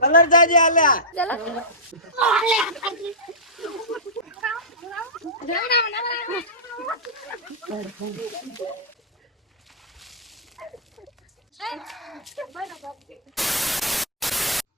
Colour જાજે આલ્યા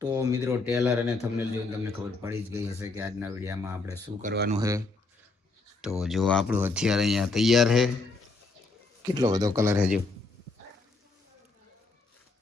તો મિત્રો ટેલર અને થંબનેલ જોઈને તમને ખબર પડી જ ગઈ હશે કે આજના વિડીયોમાં આપણે શું કરવાનું છે. તો જો આપણું હથિયાર અહીંયા તૈયાર છે. કેટલો બધો કલર છે જો,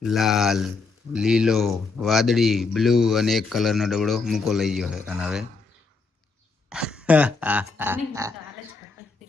લાલ, લીલો, વાદળી, બ્લુ અને એક કલરનો ડબડો મૂકો લઈ ગયો છે. અને હવે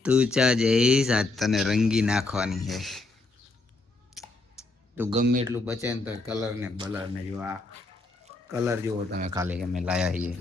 તું ચા જઈશ આજ તને રંગી નાખવાની છે. તું ગમે એટલું બચે ને તો કલર ને બલર ને જો આ કલર જુઓ તમે ખાલી અમે લાયા છીએ.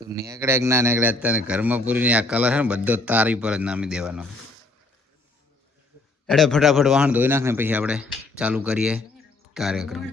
તું નેકડે કે ના નેકડે અત્યારે ઘરમાં પૂરી આ કલર છે ને બધો તારી પર જ નામી દેવાનો. એટલે ફટાફટ વાહન ધોઈ નાખ ને પછી આપણે ચાલુ કરીએ કાર્યક્રમ.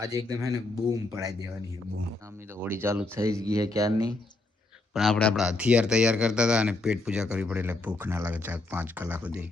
આજે એકદમ હે ને બૂમ પડાઈ દેવાની છે બૂમ. આમી તો હોળી ચાલુ થઈ જ ગઈ છે ક્યારની, પણ આપણે આપણા હથિયાર તૈયાર કરતા હતા અને પેટ પૂજા કરવી પડે એટલે ભૂખ ના લાગે 4-5 કલાક સુધી.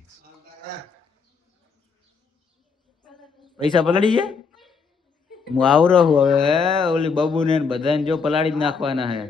પૈસા પલળી ગયા? હું આવરો હું હવે ઓલી બબુને બધાને જો પલાળી જ નાખવાના હે.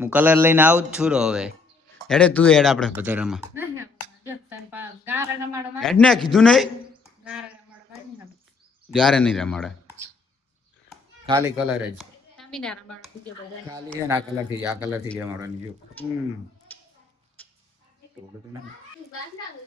હું કલર લઈને આવું જ છું હવે. હેડે તું હેડ આપણે બધા રમા. હેડ ને કીધું નહીં. ગારે નહીં રમાડે, ખાલી કલર જ. ખાલી છે ને આ કલર થી રમાડવાની જો.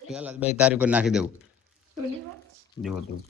પેલા જ ભાઈ તારી પર નાખી દઉં જો તું.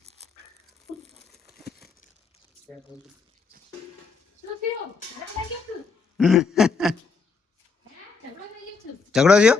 ઝઘડો થયો?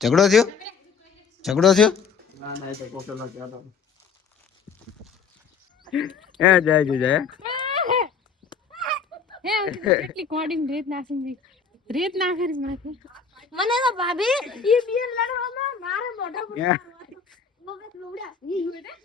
ઝઘડો થયો? ઝઘડો થયો? એ જાય જાય કેટલી કોડિંગ રીત નાખી મને તો ભાભી ઈ બેન લડવામાં મારે મોઢા પર મગજ લોડા ઈ બેટા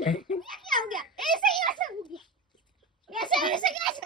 क्या हो गया ऐसे ही हो गया ऐसे कैसे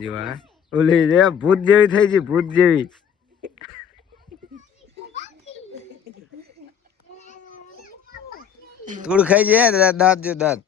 જીવા ઓલી જે ભૂત જેવી થઈ છે, ભૂત જેવી. થોડું ખાઈ જાય દાંત જો દાંત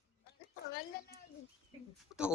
તો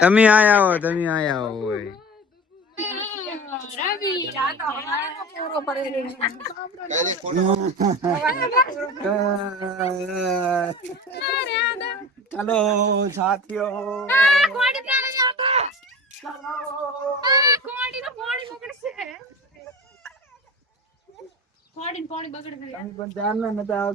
તમે આયા હો હોય. ચાલો સાથીઓ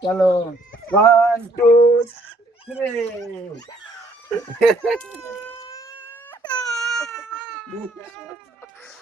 ચાલો 1 2 3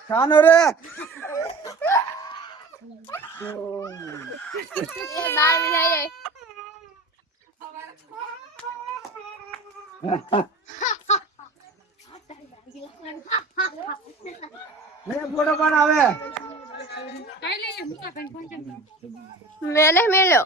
ખાનો રે ये बाल में जाइए મેં ફોટો પણ આવે मेले मेलो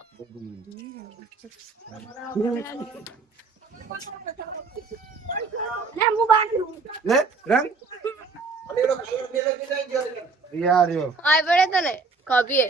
ले मुंह बांध ले रंग यार यो आए बड़े तो ने कभी है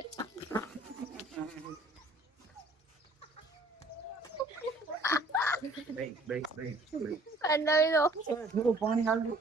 अंडा भी दो થોડું પાણી આલ દો.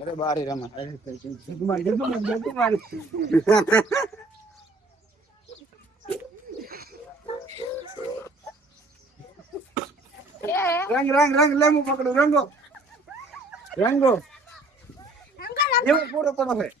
અરે બારી રમા રંગ લે હું પકડું રંગો એવું પૂરો તો નથી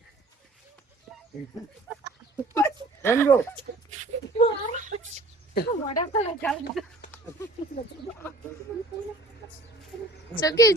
રંગો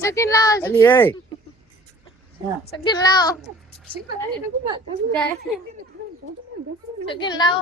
चकिन लाओ અલી એ चकिन लाओ चकिन लाओ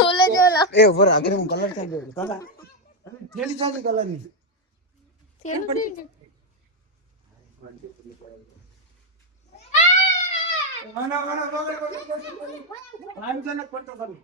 ઓલે જોલો એ ઉપર આગળ હું કલર ચાલ દઉં કાકા થેલી ચાલી કલર ની માના માના બગડ આમ તો ન પડતો કરું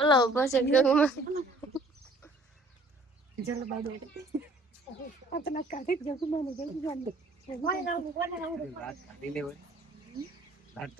ઓલો બસ એક ગગુમાં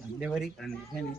ડિલિવરી અને છે ને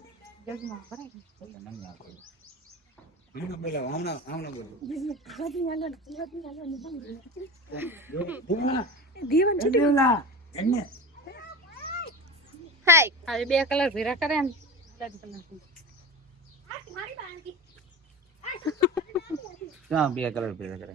બોલો આમના બોલો દીવના એને હાય હવે બે કલર ભેરા કરે એમ ક્યાં બે કલર ભેગા કરે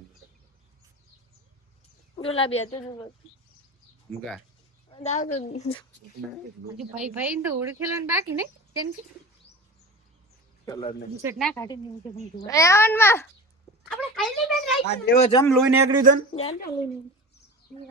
ગુલાબી હતું મુકા દાવ તો ભાઈ ભાઈ તો ઓળખેલો ને બાકી ને કેમ કે કલર ને શર્ટ ના કાઢી ને કે ભાઈ આવન માં આપણે ખાલી બેન રાઈ આ દેવો જમ લોઈ નીકળ્યું તન જાન ચાલી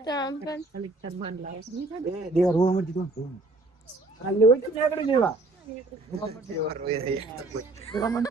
તામ પણ ખાલી સન્માન લાવ એ દેવા રોવા મત દીધો આ લેવો જમ નીકળ્યું દેવા દેવા રોય રહી રોવા મત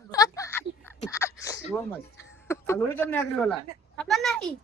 આ લોઈ જમ નીકળ્યું ઓલા ખબર નહીં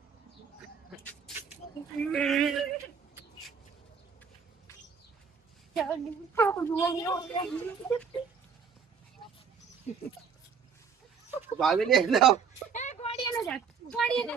ભાગી લે લાવ એ ગોડીએ ન જા ગોડીએ ન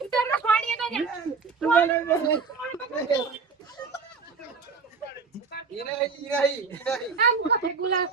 ઉતર ના ગોડીએ ન જા ઈરાઈ આ મુખે ગુલાબ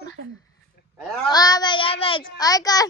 આવેજ ઓય કર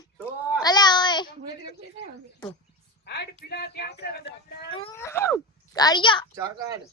અલા ઓય કાળિયા ચાકાડ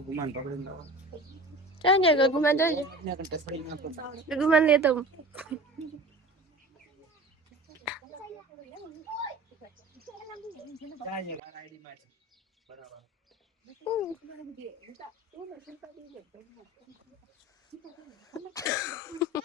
ગુમાન પકડીને લાવો ચાલ જે ગગુમાન ચાલ જે ને કંટે પડી ના પડે ગગુમાન લે તો જાય આઈડી માં બરાબર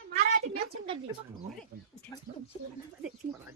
મારાથી મેચિંગ કરી દે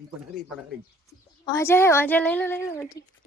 પણ હરી વાજે લઈ લો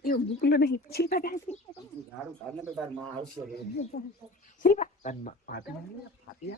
એ બુકલો નહીં શિલ્પા દાસી ગાડું કાને તો તાર માં આવશે રે શિલ્પા તન પાટી પાટી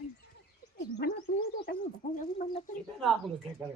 મને તું તો તમે ભાઈ આવી મને કરી આપણું કે કરે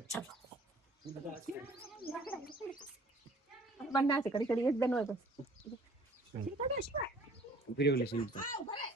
બન્ના છે કરી એક દન હોય તો શિલ્પા દાસી ઉભરી ઓલે સીતા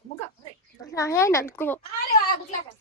મુકા ના હે નલકો અરે આ બુકલા કર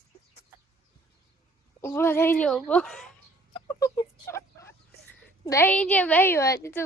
ઉભો થઈ ગયો ઉભો બેહી જે વાત તો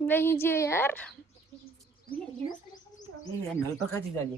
બેહી જે યાર એ નલ પકાતી જાજે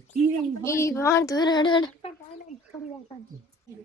ઈ વાણ ધોરડડ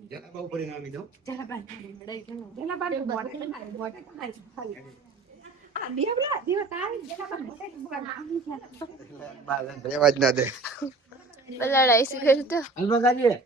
જરા બહુ પરિણામી દો જરા બાર જરા બાર મોટે ખાલી આ દેવલા દેવ તારી જરા બાર મોટે બાદ રેવાજ ના દે લડાઈ સી કરતો નલ પકાતી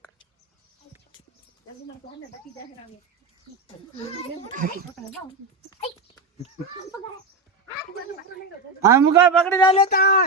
હા મુકા પકડી ના લેતા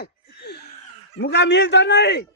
મુકા મિલ તો નહીં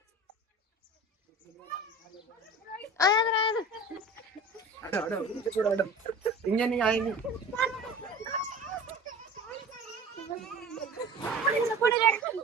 આયા અડો અડો ઇન્જન ની આઈ ની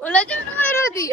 ઓલા જો મારો દી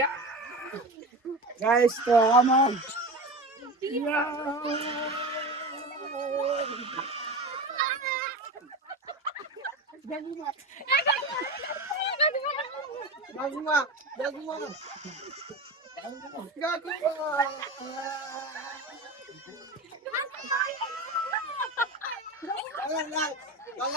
ગાઈસ તો આમાં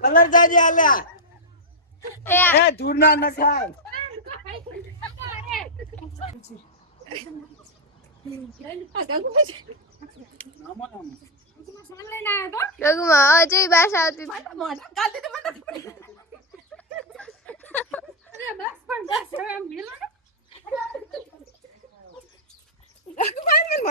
કલર જાજે આલ્યા એ ધૂર ના નખાય ગગુમાં અજય ભાષા આવતી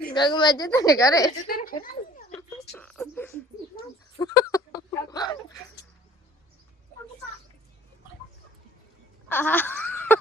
ગગમાં જતો ને ઘરે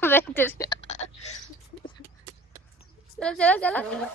બેટર ચલો ચલો ચલો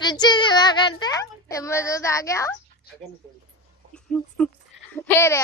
पीछे से क्या करते हैं मजदूर आ गया हे रे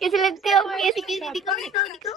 कैसे लगते हो कैसी कैसी दिखो दिखो दिखो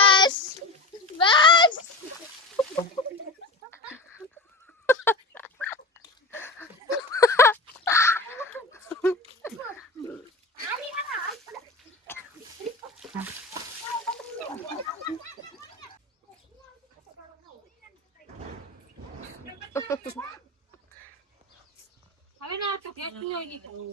बस बस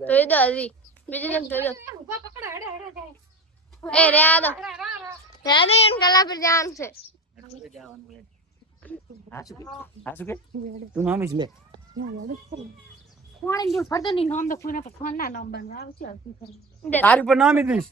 तो इधर अभी बिजली तो इधर ए रे आ दो इन गला पर जान से તું નામ લે કોણ જો ફરતો ની નામ તો કોઈના પર ફોન ના નામ બનાવ છે તારી પર નામ દીશ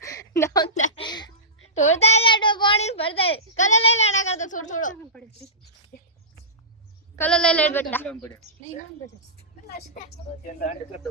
तोड़ता है जाडो पानी भरता है कलर ले लेना कर तो थोड़ा थोड़ा कलर ले ले बेटा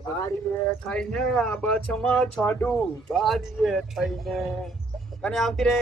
બારીએ થઈને આબાછમાં છાડું બારીએ થઈને કને આવતી રે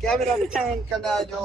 કેમેરા ફેન કદાજો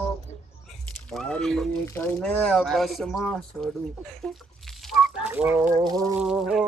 બારીએ થઈને આબાછમાં છાડું ઓહો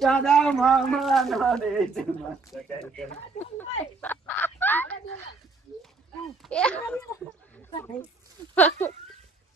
ચાદા મામા ના રે જમા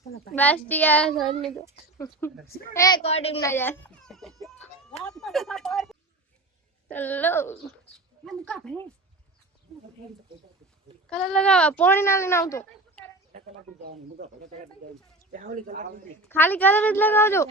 बस ठीक है छोड़ने दो ए कोडिंग ना यार चलो कलर लगावा पानी ना लेना तो खाली कलर જ લગાવજો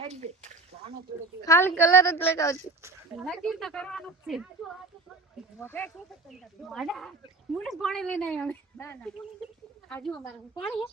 ખાલી કલર જ લગાવજો લગી તો કરવાનું છે મુને પાણી લઈને આવ્યા ના ના આજુ અમારે પાણી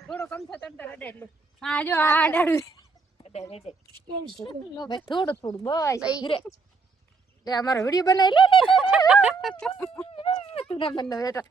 થોડો કમ થતો તો રેડે એટલે હા જો આ ડાડું રેડે લો ભાઈ થોડું થોડું બસ ધીરે તે અમારો વિડિયો બનાવી લે તું ના બનનો બેટા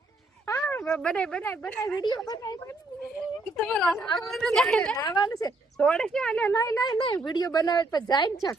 હા બનાય બનાય બનાય વિડિયો બનાય તમારા આવવાનું છે થોડે કે આને નહીં નહીં નહીં વિડિયો બનાવે તો જાય ને છે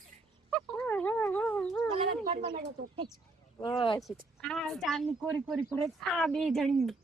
બસ આ ચાંદની કોરી કોરી કરે આ બે જણી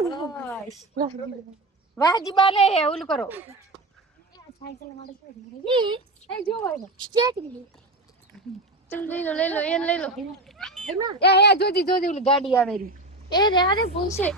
બસ વાહજી બાલે ઓલું કરો એ જો ભાઈ સ્ટેટ ले लो ये ले लो એ જોજી જોજી ઓલી ગાડી આવે રી એ રેહાને ભૂલશે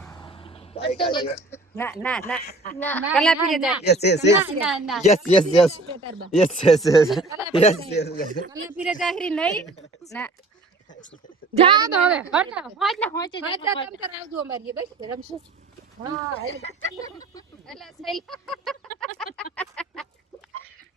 ના ના ના ના કલા પીરે જાય યસ યસ યસ ના ના yes yes yes yes yes yes yes yes કલા પીરે જાહરી નહીં ના જા તો હવે હટ હોચે તમ કર આવજો અમારી બસ રમશું હા એટલે સહી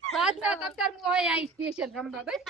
હાથ તમ કર મુ હોય આ સ્પેશિયલ રમવા બસ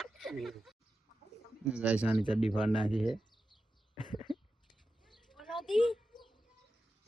ગાઈસ આની ચડ્ડી ફાડ નાખી છે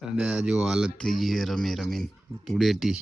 અને આ જો હાલત થઈ ગઈ છે રમે રમીને ધૂળેટી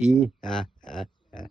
ઈ હા હા હા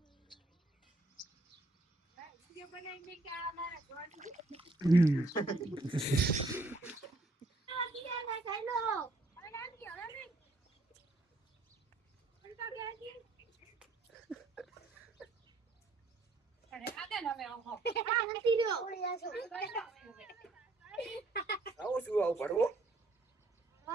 આવું શું આવું પડવું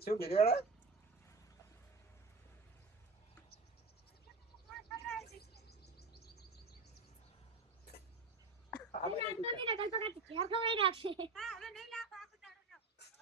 શું કીધું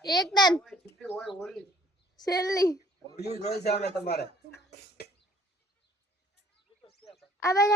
એકદમ હોય ઓલી છેલ્લી ઓલી જોઈ છે અમે તમારે આ બાજ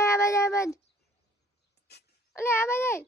ઓલે આ બાજ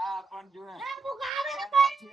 આ પણ જોએ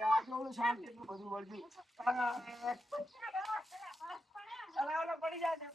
આ જોઉં શાંતિ નું બધું વળગ્યું અલા પડી જાય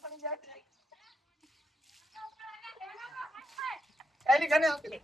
એની કને આવતી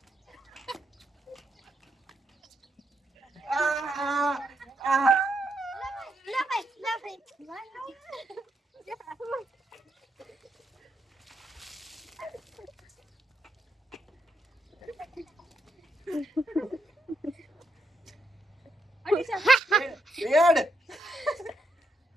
રેડ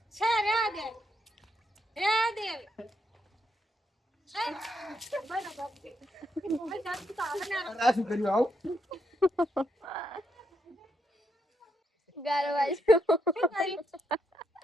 છે રે દે આ શું કર્યું આવું ગારવાય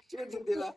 શું દીધેલા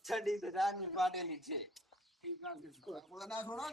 છડી તો જાની પાડેલી છે ઓલા થોડો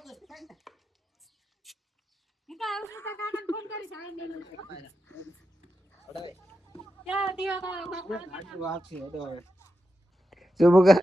શું મુકા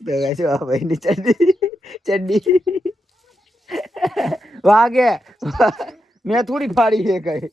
તો ગાઈસ આ ભાઈ ની ચડ્ડી વાગે મેં થોડી ફાડી છે કઈ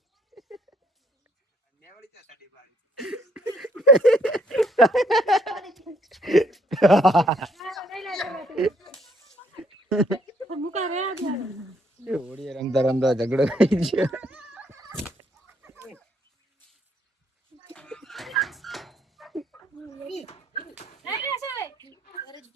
હોળી રમતા રમતા ઝઘડો થઈ ગયો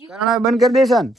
કરણ બંધ કરી દેશે ને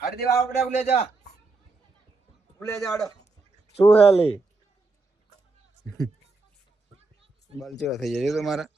આડી દેવા આપણે ઉલે જા આડો શું હેલી બલચો થઈ જાય તમારા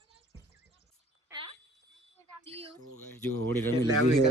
જો હોળી રમી લીધી છે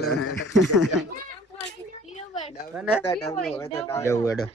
જવું એડો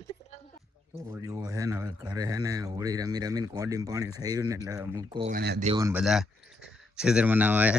તો જો હે ને હવે ઘરે હે ને હોળી રમી રમીને કોડીમાં પાણી થઈ રહ્યું ને એટલે મૂકો અને દેવો ને બધા છેતર મનાવા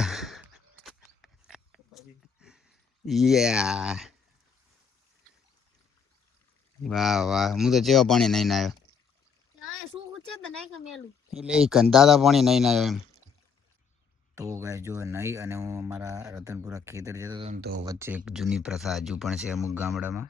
આવ્યા વાહ વાહ હું તો જેવા પાણી નહીં આવ્યો એટલે એ કંધાતા પાણી નહીં આવ્યો એમ તો ગાય જો નહીં અને હું અમારા રતનપુરા ખેતર જતો હતો ને તો વચ્ચે એક જૂની પ્રથા હજુ પણ છે અમુક ગામડામાં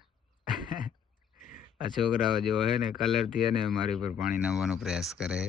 આ છોકરાઓ જો હે ને કલરથી અને મારી ઉપર પાણી નાખવાનો પ્રયાસ કરે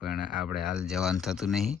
પણ આપણે હાલ જવાનું થતું નહીં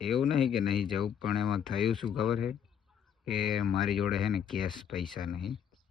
એવું નહીં કે નહીં જવું પણ એમાં થયું શું ખબર છે કે મારી જોડે હે ને કેશ પૈસા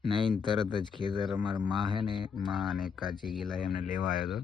નહીં તરત જ ખેતર અમારા માં હે ને માં અને કાચી ગયેલા એમને લેવા આવ્યો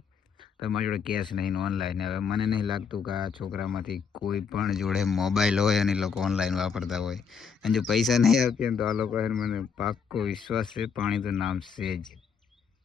હતો તમારી જોડે કેશ નહીં ઓનલાઈન. હવે મને નહીં લાગતું કે આ છોકરામાંથી કોઈ પણ જોડે મોબાઈલ હોય અને એ લોકો ઓનલાઈન વાપરતા હોય. અને જો પૈસા નહીં આવતી હોય ને તો આ લોકો મને પાક્કો વિશ્વાસ છે પાણી તો નામ છે જ.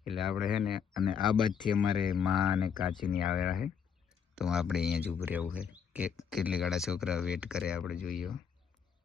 એટલે આપણે છે ને અને આ બાજુથી અમારે માં અને કાચીની આવેલા છે તો આપણે અહીંયા જ ઊભું રહેવું છે કે કેટલી ગાડા છોકરા વેટ કરે આપણે જોઈએ.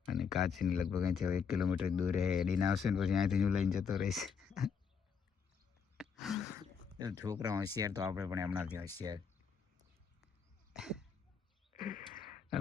અને કાચીની લગભગ અહીંથી 1 કિલોમીટર દૂર રહે એડીને આવશે ને પછી અહીંથી હું લઈને જતો રહીશ. છોકરા હોશિયાર તો આપણે પણ એમનાથી હોશિયાર.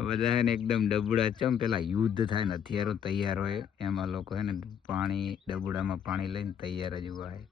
બધા હે ને એકદમ ડબુડા ચમ પેલા યુદ્ધ થાય ને હથિયારો તૈયાર હોય એમાં લોકો હે ને પાણી ડબુડામાં પાણી લઈને તૈયાર જ ઉભા હોય.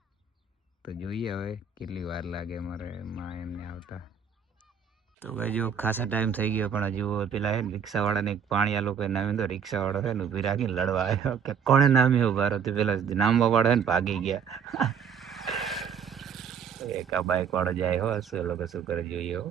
તો જોઈએ હવે કેટલી વાર લાગે અમારે માં એમને આવતા. તો ભાઈ જો ખાસા ટાઈમ થઈ ગયો પણ હજુ પેલા હે ને રિક્ષાવાળાને પાણી આ લોકોએ નામ્યું તો રિક્ષાવાળો છે ને ઊભી રાખીને લડવા આવ્યો કે કોણે નામ્યો ઉભા રહ્યો. પેલા નામવા વાળો હે ને ભાગી ગયા. એક આ બાઈક વાળો જાય હો શું લોકો શું કરે જોઈએ હો.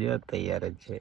જો તૈયાર જ છે.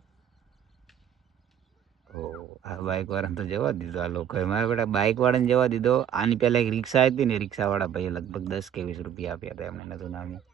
ઓ આ બાઈક વાળાને તો જવા દીધો આ લોકોએ. મારા બેટા બાઈક વાળાને જવા દીધો. આની પહેલા એક રિક્ષા હતી ને રિક્ષા વાળા ભાઈએ લગભગ 10 કે 20 રૂપિયા આપ્યા હતા એમને નતું નામ્યું.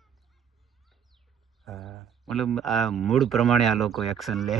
મતલબ આ મૂડ પ્રમાણે આ લોકો એક્શન લે.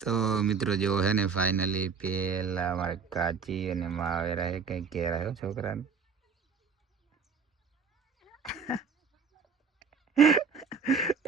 તો મિત્રો જો હે ને ફાઇનલી પેલા અમારે કાચી અને માં આવેલા હે કંઈક ઘેર આવ્યો છોકરાને.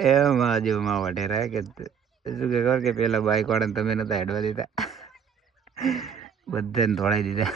એમાં જો માં વઢેરા કે શું કે ખબર કે પેલા બાઈક વાળાને તમે નતા હેડવા દીધા બધાને ધોળાઈ દીધા.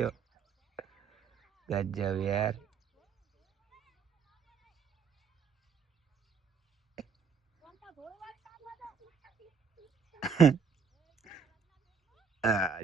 જો ગજબ યાર.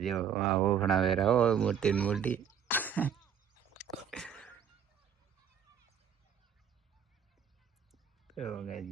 જો ઓફણા વેરા હો મોટી ને મોટી.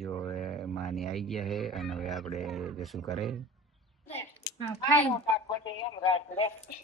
જો હવે માની આવી ગયા છે અને હવે આપણે શું કરે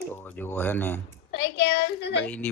તો જો હે ને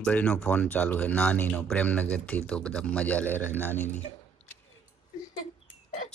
બહેનો ફોન ચાલુ છે નાનીનો પ્રેમનગર થી. તો બધા મજા લે રહે નાનીની.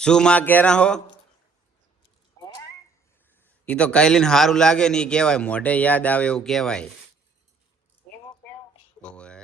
શું માં કહે રહા હો? ઈ તો કઈલીને સારું લાગે ને ઈ કહેવાય મોઢે યાદ આવે એવું કહેવાય. ઓએ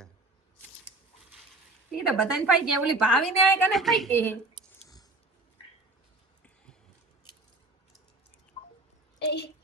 ઈ તો બધાને ફાઈ ગયા ઓલી ભાવીને આવે કને ફાઈ ગઈ.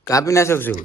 કાપી ના શકશું.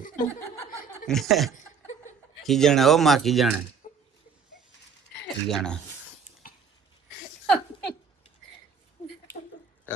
ખીજાણા હો માં ખીજાણા.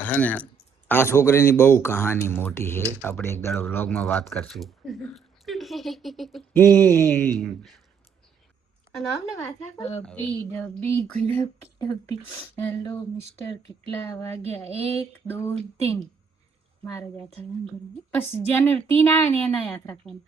હે ને આ છોકરીની બહુ કહાની મોટી છે. આપણે એક દાડો વ્લોગમાં વાત કરશું. ડબ્બી ડબ્બી ગુલાબ કી ડબ્બી હેલો મિસ્ટર કેટલા વાગ્યા 1 2 3 મારે યાદ રાખવાનું. બસ જેને 3 આવે ને એના યાદ રાખવાનું.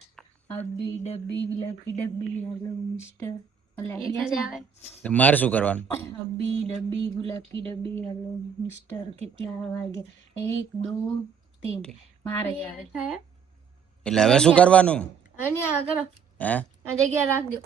ડબ્બી ડબ્બી ગુલાબ કી ડબ્બી હેલો મિસ્ટર મારે શું કરવાનું? ડબ્બી ડબ્બી ગુલાબ કી ડબ્બી હેલો મિસ્ટર કેટલા વાગ્યા 1 2 3 મારે યાદ થાય. એટલે હવે શું કરવાનું? અને આ કરો હે આ જગ્યા રાખજો.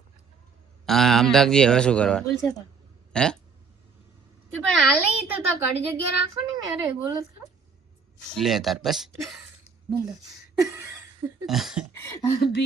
હા આમ તાકજી. હવે શું કરવાનું? બોલશે તો હે તો પણ હાલ નહીં તો કડી જગ્યા રાખો ને. અરે બોલો છો લે તાર બસ બોલ દો.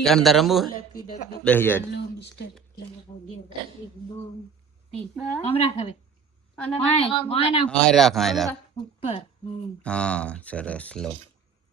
કાન તાર રમવું બેહી જા. હેલો મિસ્ટર કેટલા વાગ્યા 1 2 3 આમ રાખ હવે. અને હા રાખ ઉપર હા સરસ લો.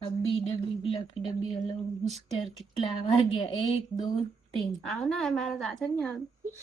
ડબ્બી ડબ્બી ગુલાબ કી ડબ્બી હેલો મિસ્ટર કેટલા વાગ્યા 1 2 3 આવ ના મારા સાથે નહીં આવતું.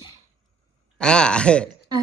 હા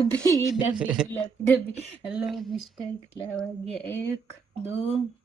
ડબ્બી ડબ્બી ગુલાબ કી ડબ્બી હેલો મિસ્ટર કેટલા વાગ્યા 1 2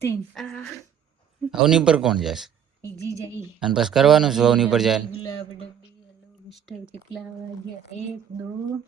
3 અવની પર કોણ જશે ઈજી જાય. અને બસ કરવાનું શું અવની પર જાય? ગુલાબ ડબ્બી હેલો મિસ્ટર કેટલા વાગ્યા 1 2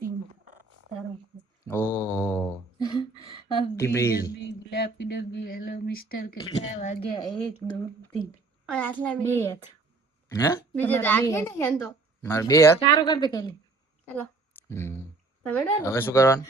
3 તારો ઓહ ડબ્બી ડબ્બી ગુલાબ કી ડબ્બી હેલો મિસ્ટર કેટલા વાગ્યા 1 2 3 और आसला બે હાથ. હે बीजे राखे ने हैं तो માર બે હાથ. તારો કર દે કઈ चलो હમ. तमेडो હવે શું કરવાનું?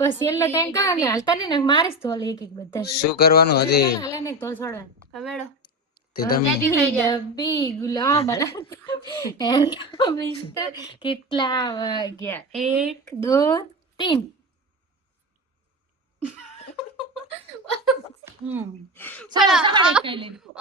પછી એટલે ટાઈમ કા લે હાલતા ને મારીશ તો એક એક બધા શું કરવાનું હજી? હાલે ને તો છોડવા. तमेडो તે તમે ડબ્બી ગુલાબ હેલો મિસ્ટર કેટલા વાગ્યા 1 2 3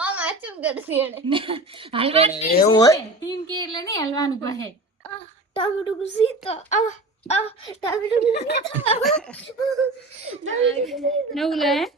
ओ माचुम करती है હલવાનું એવું હોય? ટીમ કે એટલે નહીં હલવાનું કહે. टमेटो को सीता आ નવું લાયા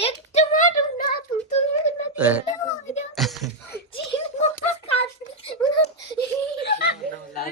એક ટમાટર ના તું તો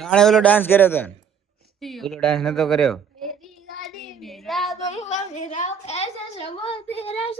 આણે ઓલો ડાન્સ કર્યો તો ઓલો ડાન્સ નતો કર્યો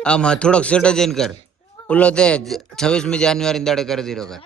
આમ થોડોક સેટો જઈને કર ઓલો તે 26મી જાન્યુઆરી દાડે કરી દીધો કર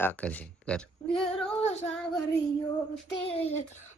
આ કરશે કર मेरा सावरियो तेल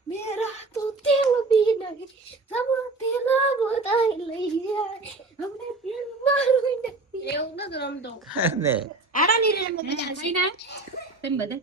मेरा तो दिल भी नहीं सब तेरा बताई लई हमने दिल मारू नहीं એવું ન રમતો ને આડા ની રમતો કઈ ના તેમ બધે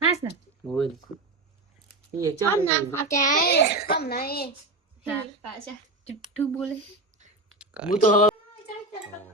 હા સર हम ना खाते हैं हम नहीं पासा જુઠ્ઠું બોલે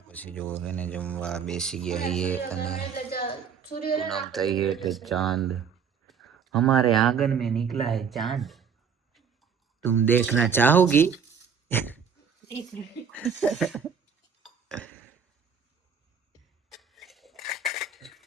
પછી જો એને જમવા બેસી ગયા છીએ અને પૂનમ થઈ है तो चांद हमारे आंगन में निकला है चांद तुम देखना चाहोगी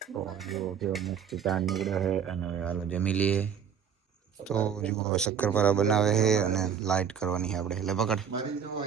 તો જો કેવો મસ્ત ચાંદ નીકળ્યો છે અને હવે હાલો જમી લઈએ તો જો હવે શક્કરપારા બનાવે છે અને લાઈટ કરવાની છે આપણે એટલે પકડ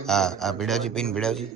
હા આ પીડાવજી પીને પીડાવજી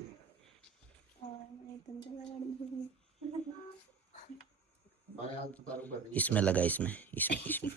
इसमें लगा इसमें इसमें इसमें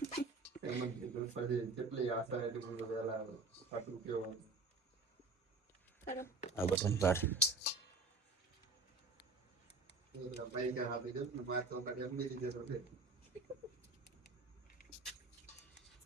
अब बटन पर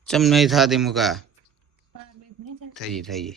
चम नहीं था दे मुका થઈ થઈ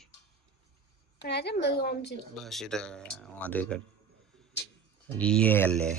રાજા બધું આમ છે બસ એ તો વાંધો કર ये ले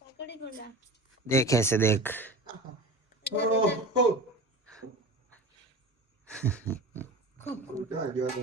પકડી કોણ देख ऐसे देख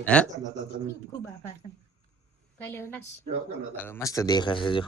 हैं? ખૂબ આભાર કાલે ઓલાશ अरे मस्त देखा છે જો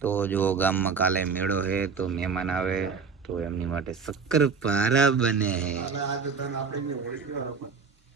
તો જો ગામમાં કાલે મેળો છે તો મહેમાન આવે તો એમની માટે શક્કરપારા બને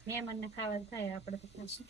મહેમાનને ખાવા થાય આપણે તો ખાશું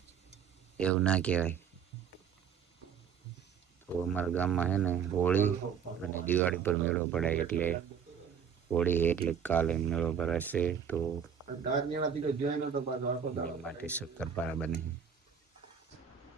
એવું ના કહેવાય તો અમારા ગામમાં છે ને હોળી અને દિવાળી પર મેળો પડાય એટલે હોળી એટલે કાલે મેળો ભરાશે તો મેળા માટે શક્કરપારા બને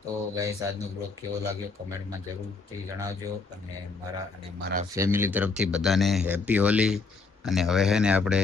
તો ગાઈસ આજનો બ્લોગ કેવો લાગ્યો કમેન્ટમાં જરૂરથી જણાવજો અને મારા ફેમિલી તરફથી બધાને હેપી હોલી અને હવે છે ને આપણે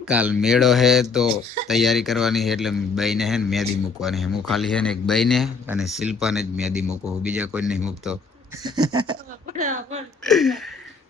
કાલ મેળો હે તો તૈયારી કરવાની છે એટલે બઈને હે ને મહેંદી મૂકવાની છે હું ખાલી છે ને એક બઈને અને શિલ્પાને જ મહેંદી મૂકું બીજા કોઈ નહીં મૂકતો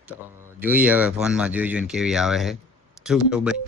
તો જોઈએ હવે ફોનમાં જોઈને કેવી આવે છે શું કેવું ભાઈ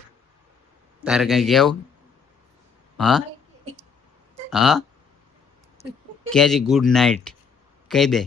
તારે કઈ કેવું હા હા કેજી ગુડ નાઇટ કહી દે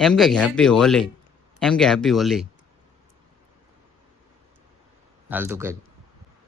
એમ કે હેપી હોલી એમ કે હેપી હોલી હાલ તું કહી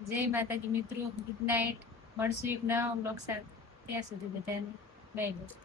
જય માતાજી મિત્રો ગુડ નાઇટ મળશું એક નવા બ્લોગ સાથે ત્યાં સુધી બધાને બાય બાય